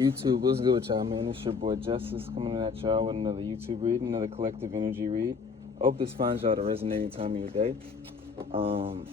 YouTube, what's good with y'all, man? It's your boy Justice coming at y'all with another YouTube read, another collective energy read. Hope this finds y'all at a resonating time of your day.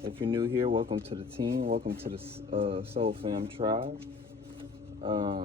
If you're new here, welcome to the team. Welcome to the Soul Fam tribe.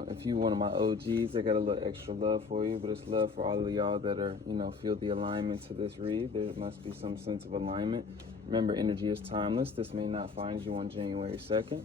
If you one of my OGs, I got a little extra love for you, but it's love for all of y'all that are, feel the alignment to this read. There must be some sense of alignment. Remember, energy is timeless. This may not find you on January 2nd.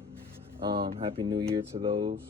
Happy New Year to those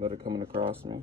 that are coming across me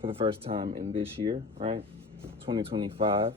for the first time in this year, right? 2025.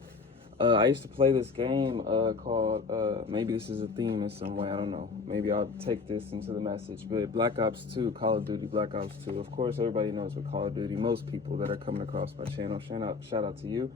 I used to play this game called, maybe this is a theme in some way, I don't know. Maybe I'll take this into the message, but Black Ops 2, Call of Duty Black Ops 2. Of course, everybody knows what Call of Duty, most people that are coming across my channel, shout out to you,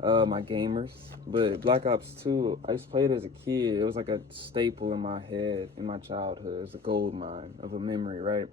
my gamers. But Black Ops 2, I used to play it as a kid. It was like a staple in my head, in my childhood. It was a gold mine of a memory, right?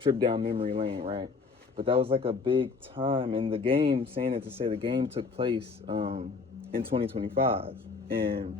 Trip down memory lane, right? But that was like a big time in the game, saying it to say the game took place in 2025, and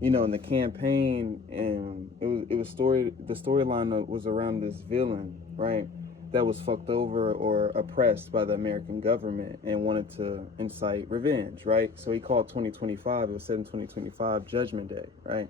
in the campaign, and the storyline was around this villain, right, that was fucked over or oppressed by the American government and wanted to incite revenge, right? So he called 2025, it was set in 2025, Judgment Day, right?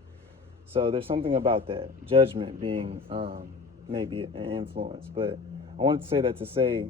So there's something about that, judgment being maybe an influence. But I wanted to say that to say,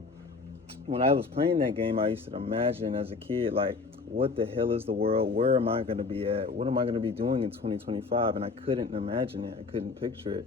when I was playing that game, I used to imagine as a kid, like, what the hell is the world? Where am I going to be at? What am I going to be doing in 2025? And I couldn't imagine it. I couldn't picture it.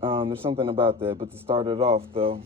There's something about that. But to start it off, though,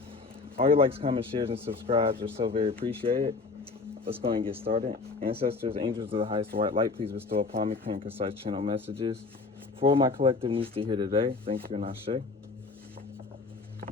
all your likes, comments, shares, and subscribes are so very appreciated. Let's go and get started. Ancestors, angels of the highest white light, please bestow upon me clear and concise channel messages. For all my collective needs to hear today, thank you and Ashe.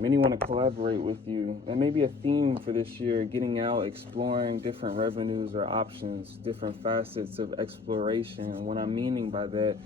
Many want to collaborate with you. That may be a theme for this year, getting out, exploring different revenues or options, different facets of exploration. And what I'm meaning by that,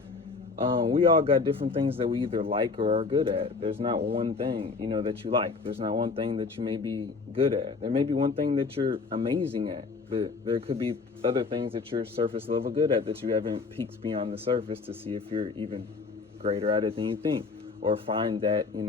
we all got different things that we either like or are good at. There's not one thing, that you like. There's not one thing that you may be good at. There may be one thing that you're amazing at, but there could be other things that you're surface level good at that you haven't peeked beyond the surface to see if you're even greater at it than you think, or find that in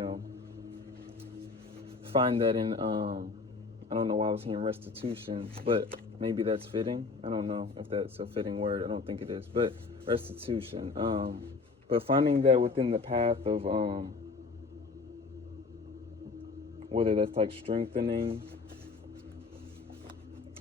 I don't know why I was hearing restitution, but maybe that's fitting. I don't know if that's a fitting word. I don't think it is, but restitution. But finding that within the path of whether that's like strengthening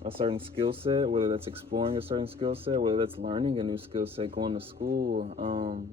a certain skill set, whether that's exploring a certain skill set, whether that's learning a new skill set, going to school.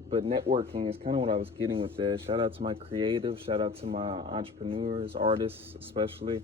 But networking is kind of what I was getting with that. Shout out to my creatives, shout out to my entrepreneurs, artists especially.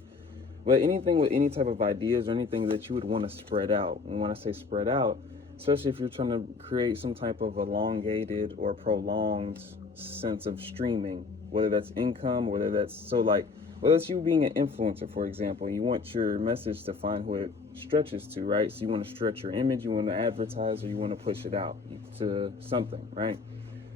But anything with any type of ideas or anything that you would want to spread out. And when I say spread out, especially if you're trying to create some type of elongated or prolonged sense of streaming, whether that's income, whether that's whether it's you being an influencer, for example, you want your message to find who it stretches to, right? So you want to stretch your image, you want to advertise, or you want to push it out to something, right?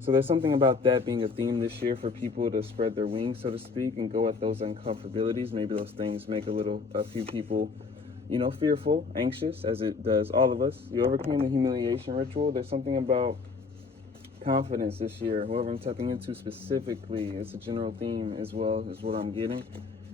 So there's something about that being a theme this year for people to spread their wings, so to speak, and go at those uncomfortabilities. Maybe those things make a few people, fearful, anxious, as it does all of us. You overcame the humiliation ritual. There's something about confidence this year. Whoever I'm tapping into specifically, it's a general theme as well as what I'm getting.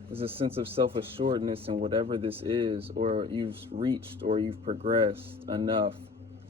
There's a sense of self-assuredness in whatever this is, or you've reached or you've progressed enough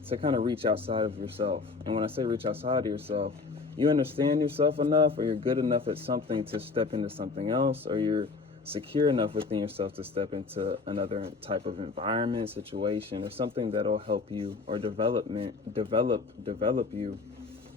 to kind of reach outside of yourself. And when I say reach outside of yourself, you understand yourself enough, or you're good enough at something to step into something else, or you're secure enough within yourself to step into another type of environment, situation, or something that'll help you or develop you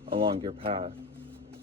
along your path.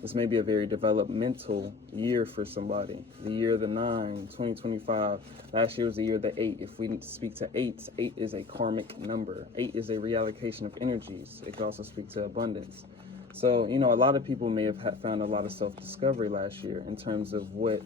This may be a very developmental year for somebody. The year of the 9, 2025. Last year was the year of the 8. If we speak to 8, 8 is a karmic number. 8 is a reallocation of energies. It can also speak to abundance. So, a lot of people may have found a lot of self-discovery last year in terms of what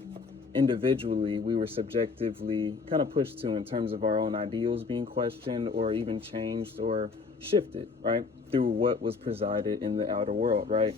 individually we were subjectively kind of pushed to in terms of our own ideals being questioned or even changed or shifted, right? Through what was presided in the outer world, right?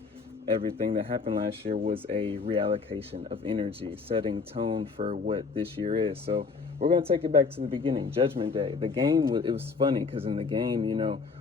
Everything that happened last year was a reallocation of energy, setting tone for what this year is. So we're going to take it back to the beginning, Judgment Day. The game, it was funny because in the game,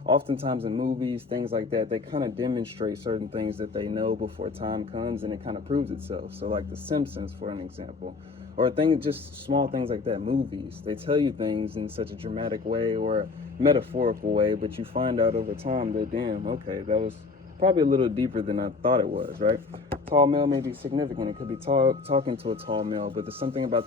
oftentimes in movies, things like that, they kind of demonstrate certain things that they know before time comes, and it kind of proves itself. So like The Simpsons, for an example, or things, just small things like that. Movies, they tell you things in such a dramatic way or a metaphorical way, but you find out over time that, damn, okay, that was probably a little deeper than I thought it was, right? Tall male may be significant. It could be talking to a tall male, but there's something about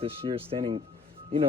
this year standing,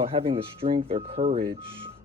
having the strength or courage,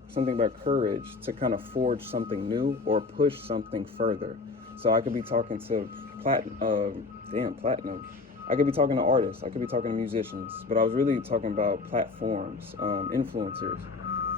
something about courage to kind of forge something new or push something further. So I could be talking to platinum. I could be talking to artists. I could be talking to musicians, but I was really talking about platforms, influencers,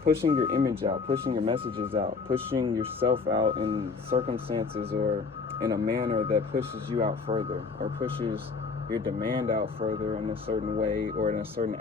pushing your image out, pushing your messages out, pushing yourself out in circumstances or in a manner that pushes you out further or pushes your demand out further in a certain way or in a certain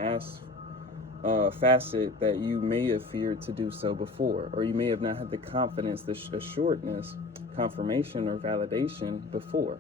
facet that you may have feared to do so before, or you may have not had the confidence, the assuredness, confirmation, or validation before.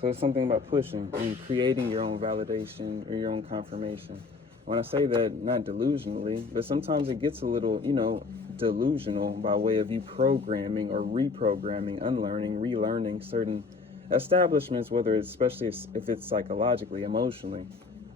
So it's something about pushing and creating your own validation or your own confirmation. When I say that, not delusionally, but sometimes it gets a little, delusional by way of you programming or reprogramming, unlearning, relearning certain establishments, whether it's, especially if it's psychologically, emotionally,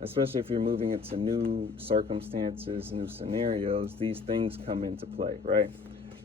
especially if you're moving into new circumstances, new scenarios, these things come into play, right?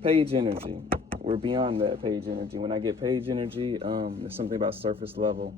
Page energy. We're beyond that page energy. When I get page energy, there's something about surface level.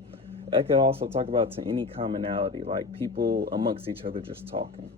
I could also talk about to any commonality, like people amongst each other just talking.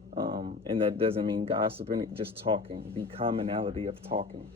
And that doesn't mean gossiping, just talking, the commonality of talking.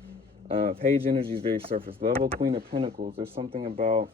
Page energy is very surface level. Queen of Pentacles, there's something about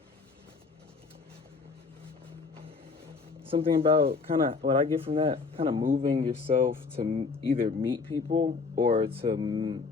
kind of what I get from that, kind of moving yourself to either meet people or to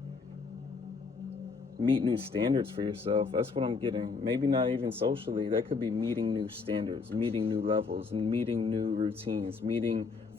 meet new standards for yourself. That's what I'm getting. Maybe not even socially. That could be meeting new standards, meeting new levels, meeting new routines,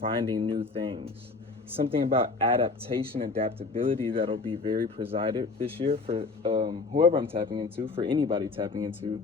finding new things. Something about adaptation, adaptability that'll be very presided this year for whoever I'm tapping into, for anybody tapping into,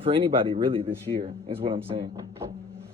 for anybody really this year is what I'm saying.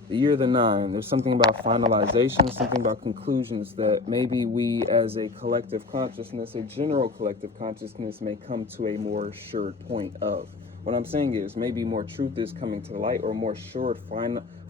The year of the 9, there's something about finalization, something about conclusions that maybe we as a collective consciousness, a general collective consciousness, may come to a more assured point of. What I'm saying is maybe more truth is coming to light or more assured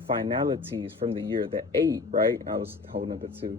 finalities from the year. The 8, right? I was holding up a 2.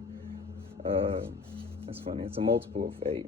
That's funny. It's a multiple of 8.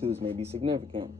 2s may be significant.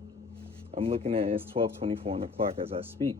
I'm looking at it's 12:24 on the clock as I speak.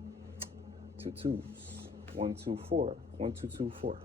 2 2s. 1 2 4 1 2 2 4.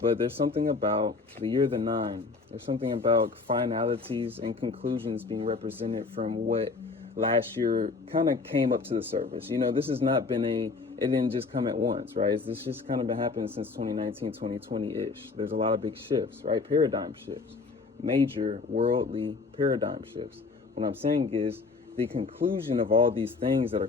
But there's something about the year of the 9. There's something about finalities and conclusions being represented from what last year kind of came up to the surface. This has not been it didn't just come at once, right? This just kind of been happening since 2019, 2020-ish. There's a lot of big shifts, right? Paradigm shifts, major worldly paradigm shifts. What I'm saying is, the conclusion of all these things that are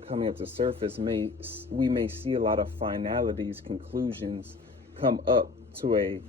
coming up to surface, we may see a lot of finalities, conclusions come up to a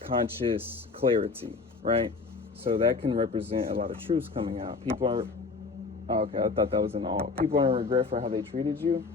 conscious clarity, right? So that can represent a lot of truths coming out. People are, okay, I thought that was an all. People are in regret for how they treated you.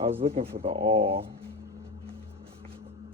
I was looking for the all.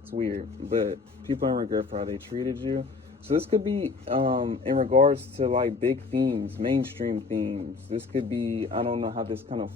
It's weird, but people are in regret for how they treated you. So this could be in regards to like big themes, mainstream themes. This could be, I don't know how this kind of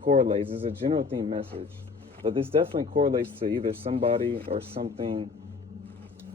correlates. It's a general theme message, but this definitely correlates to either somebody or something,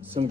some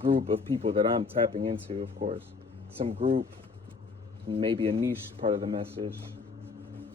group of people that I'm tapping into, of course. Some group, maybe a niche part of the message.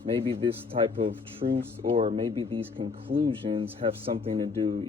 Maybe this type of truth or maybe these conclusions have something to do,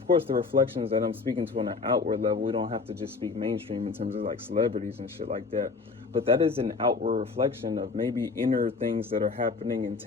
Of course, the reflections that I'm speaking to on an outward level, we don't have to just speak mainstream in terms of like celebrities and shit like that. But that is an outward reflection of maybe inner things that are happening and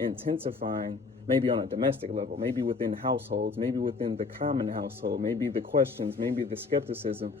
intensifying, maybe on a domestic level, maybe within households, maybe within the common household, maybe the questions, maybe the skepticism.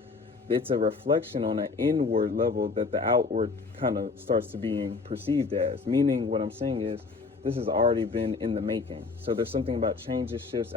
It's a reflection on an inward level that the outward kind of starts to being perceived as. Meaning, what I'm saying is, this has already been in the making. So there's something about changes, shifts,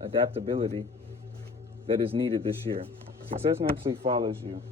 adaptability that is needed this year. Success naturally follows you.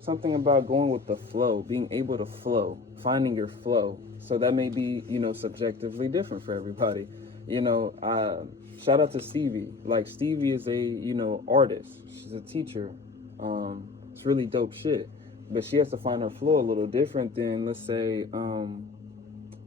Something about going with the flow, being able to flow, finding your flow. So that may be, subjectively different for everybody. Shout out to Stevie. Like, Stevie is a, artist. She's a teacher. It's really dope shit. But she has to find her flow a little different than, let's say,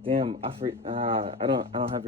Damn, I don't have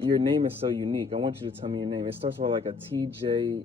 your name is so unique. I want you to tell me your name. It starts with like a TJ,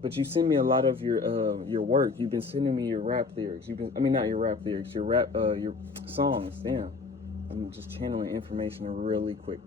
but you send me a lot of your work. You've been sending me your rap lyrics. I mean, not your rap lyrics, your songs. Damn, I'm just channeling information really quick,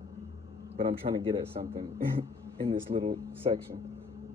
but I'm trying to get at something in this little section.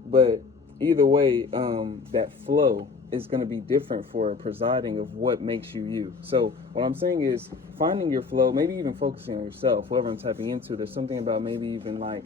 But either way, that flow is going to be different for presiding of what makes you you. So what I'm saying is finding your flow, maybe even focusing on yourself, whoever I'm tapping into. There's something about maybe even like,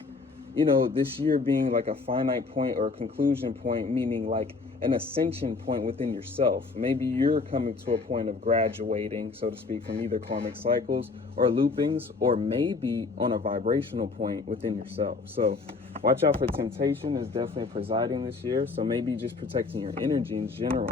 this year being like a finite point or a conclusion point, meaning like an ascension point within yourself. Maybe you're coming to a point of graduating, so to speak, from either karmic cycles or loopings, or maybe on a vibrational point within yourself. So watch out for temptation is definitely presiding this year. So maybe just protecting your energy in general.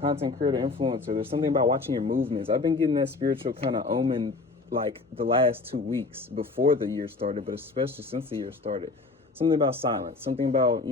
Content creator, influencer. There's something about watching your movements. I've been getting that spiritual kind of omen like the last 2 weeks before the year started, but especially since the year started. Something about silence. Something about,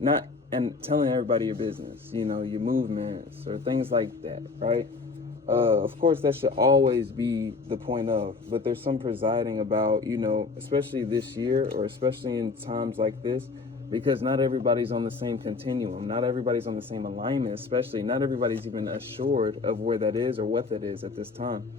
not and telling everybody your business, your movements or things like that, right? Of course, that should always be the point of, but there's some presiding about, especially this year or especially in times like this, because not everybody's on the same continuum. Not everybody's on the same alignment, especially not everybody's even assured of where that is or what that is at this time.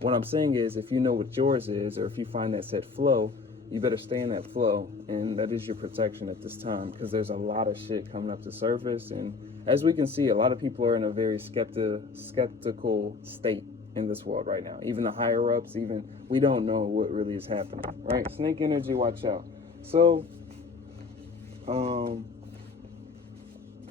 What I'm saying is, if you know what yours is, or if you find that set flow, you better stay in that flow, and that is your protection at this time, because there's a lot of shit coming up to surface, and as we can see, a lot of people are in a very skeptical state in this world right now. Even the higher ups, even we don't know what really is happening, right? Snake energy, watch out. So,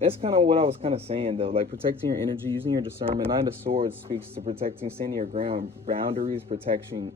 that's kind of what I was kind of saying though, like protecting your energy, using your discernment. Nine of Swords speaks to protecting, standing your ground, boundaries, protecting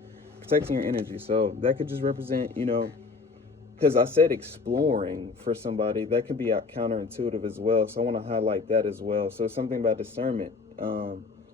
your energy. So that could just represent, because I said exploring for somebody, that could be counterintuitive as well. So I want to highlight that as well. So something about discernment,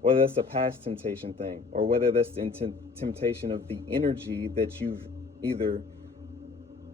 whether that's a past temptation thing, or whether that's the temptation of the energy that you've either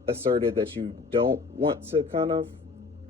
asserted that you don't want to kind of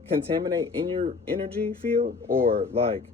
contaminate in your energy field, or like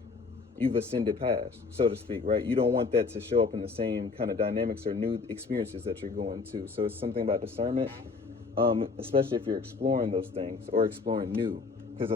you've ascended past, so to speak, right? You don't want that to show up in the same kind of dynamics or new experiences that you're going to. So it's something about discernment, especially if you're exploring those things or exploring new, because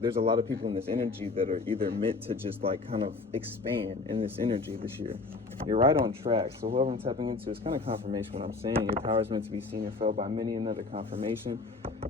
there's a lot of people in this energy that are either meant to just like kind of expand in this energy this year. You're right on track. So whoever I'm tapping into is kind of confirmation what I'm saying. Your power is meant to be seen and felt by many, another confirmation.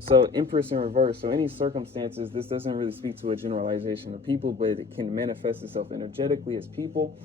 So Empress in reverse. So any circumstances, this doesn't really speak to a generalization of people, but it can manifest itself energetically as people.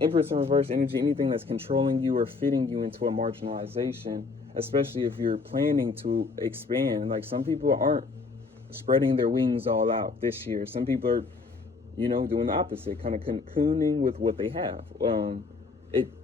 Empress in reverse energy, anything that's controlling you or fitting you into a marginalization, especially if you're planning to expand. Like some people aren't spreading their wings all out this year. Some people are, doing the opposite, kind of cocooning with what they have.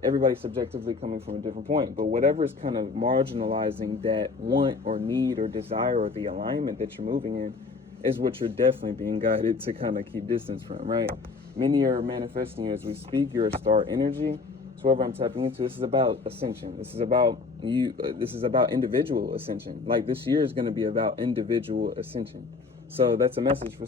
Everybody's subjectively coming from a different point, but whatever is kind of marginalizing that want or need or desire or the alignment that you're moving in is what you're definitely being guided to kind of keep distance from, right? Many are manifesting as we speak. You're a star energy. So whoever I'm tapping into, this is about ascension. This is about you. This is about individual ascension. Like this year is going to be about individual ascension. So that's a message for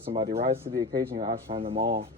somebody. Rise to the occasion, outshine them all.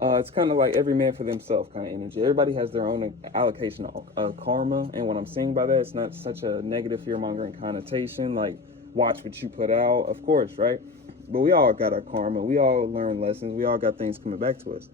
It's kind of like every man for themselves kind of energy. Everybody has their own allocation of karma. And what I'm saying by that, it's not such a negative fear-mongering connotation, like watch what you put out, of course, right? But we all got our karma. We all learn lessons. We all got things coming back to us.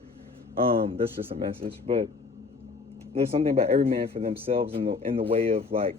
That's just a message. But there's something about every man for themselves in the way of like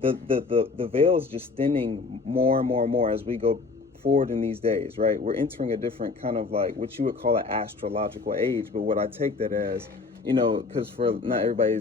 the veil is just thinning more and more and more as we go forward in these days, right? We're entering a different kind of like what you would call an astrological age, but what I take that as, because for not everybody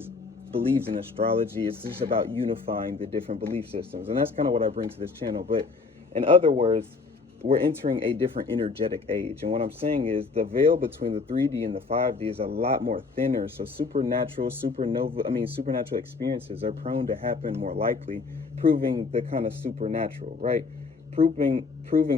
believes in astrology, it's just about unifying the different belief systems, and that's kind of what I bring to this channel. But in other words, we're entering a different energetic age, and what I'm saying is the veil between the 3D and the 5D is a lot more thinner, so supernatural experiences are prone to happen more likely, proving the kind of supernatural, right? Proving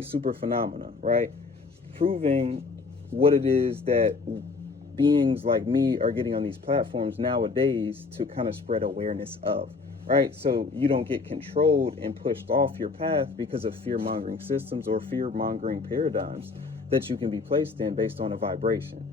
super phenomena, right? Proving what it is that beings like me are getting on these platforms nowadays to kind of spread awareness of, right? So you don't get controlled and pushed off your path because of fear-mongering systems or fear-mongering paradigms that you can be placed in based on a vibration.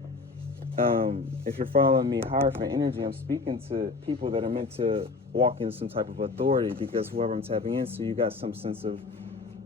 if you're following me higher for energy, I'm speaking to people that are meant to walk in some type of authority, because whoever I'm tapping into, you got some sense of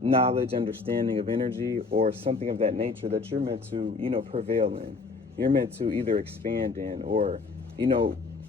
knowledge, understanding of energy, or something of that nature that you're meant to, prevail in. You're meant to either expand in, or,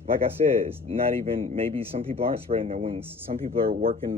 like I said, it's not even, maybe some people aren't spreading their wings. Some people are working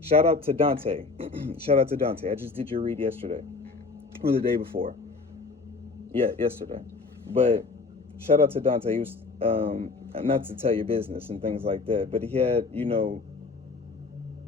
shout out to Dante. Shout out to Dante. I just did your read yesterday, or the day before. Yeah, yesterday. But shout out to Dante. He was, not to tell your business and things like that, but he had,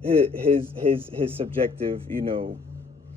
his subjective,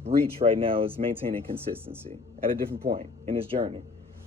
reach right now is maintaining consistency at a different point in his journey.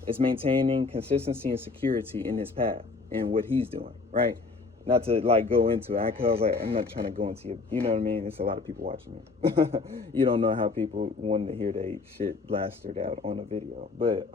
It's maintaining consistency and security in his path and what he's doing, right? Not to go into it, because I was I'm not trying to go into it, you know what I mean? There's a lot of people watching me. You don't know how people want to hear their shit blasted out on a video. But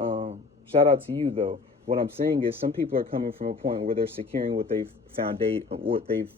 shout out to you, though. What I'm saying is, some people are coming from a point where they're securing what they've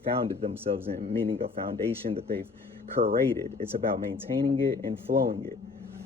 founded themselves in, meaning a foundation that they've created. It's about maintaining it and flowing it.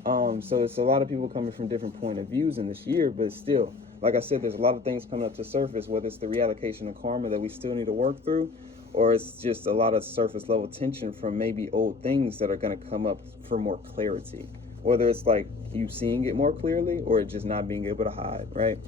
So it's a lot of people coming from different point of views in this year, but still, like I said, there's a lot of things coming up to surface, whether it's the reallocation of karma that we still need to work through, or it's just a lot of surface level tension from maybe old things that are going to come up for more clarity, whether it's you seeing it more clearly or it just not being able to hide, right?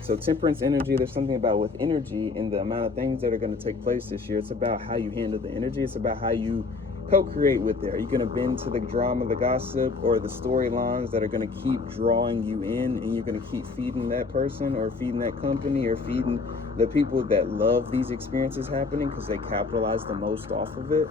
So temperance energy, there's something about with energy and the amount of things that are going to take place this year. It's about how you handle the energy. It's about how you co-create with it. Are you going to bend to the drama, the gossip, or the storylines that are going to keep drawing you in, and you're going to keep feeding that person or feeding that company or feeding the people that love these experiences happening because they capitalize the most off of it?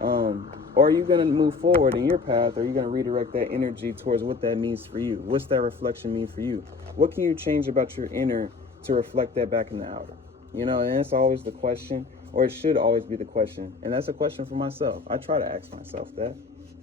Or are you going to move forward in your path? Or are you going to redirect that energy towards what that means for you? What's that reflection mean for you? What can you change about your inner to reflect that back in the outer? And that's always the question, or it should always be the question. And that's a question for myself. I try to ask myself that,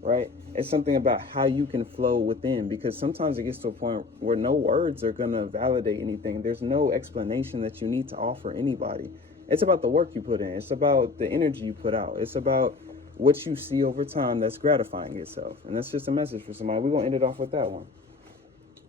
right? It's something about how you can flow within, because sometimes it gets to a point where no words are going to validate anything. There's no explanation that you need to offer anybody. It's about the work you put in. It's about the energy you put out. It's about what you see over time that's gratifying itself. And that's just a message for somebody. We're going to end it off with that one.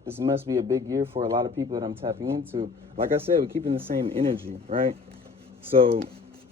This must be a big year for a lot of people that I'm tapping into. Like I said, we're keeping the same energy, right? So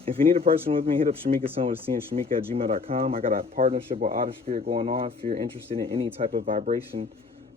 if you need a person with me, hit up Shamika Son with C and Shamika@gmail.com. I got a partnership with Otter Spirit going on. If you're interested in any type of vibration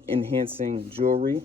enhancing jewelry,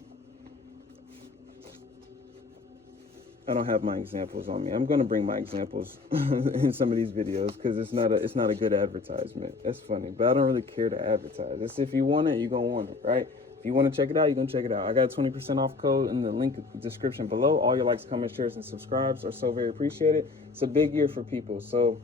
I don't have my examples on me. I'm going to bring my examples in some of these videos because it's not a good advertisement. That's funny, but I don't really care to advertise. It's if you want it, you're going to want it, right? If you want to check it out, you're going to check it out. I got a 20% off code in the link description below. All your likes, comments, shares, and subscribes are so very appreciated. It's a big year for people. So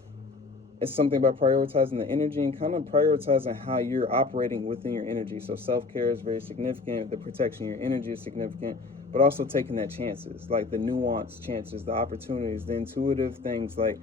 it's something about prioritizing the energy and kind of prioritizing how you're operating within your energy. So self-care is very significant. The protection of your energy is significant, but also taking that chances, like the nuanced chances, the opportunities, the intuitive things. Like,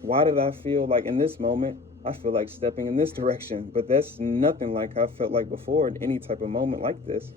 why did I feel like in this moment, I feel like stepping in this direction, but that's nothing like I felt like before in any type of moment like this.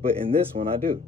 But in this one, I do.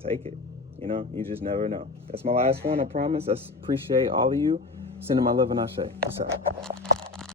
Take it. You just never know. That's my last one, I promise. I appreciate all of you. Sending my love and ashe. Peace out.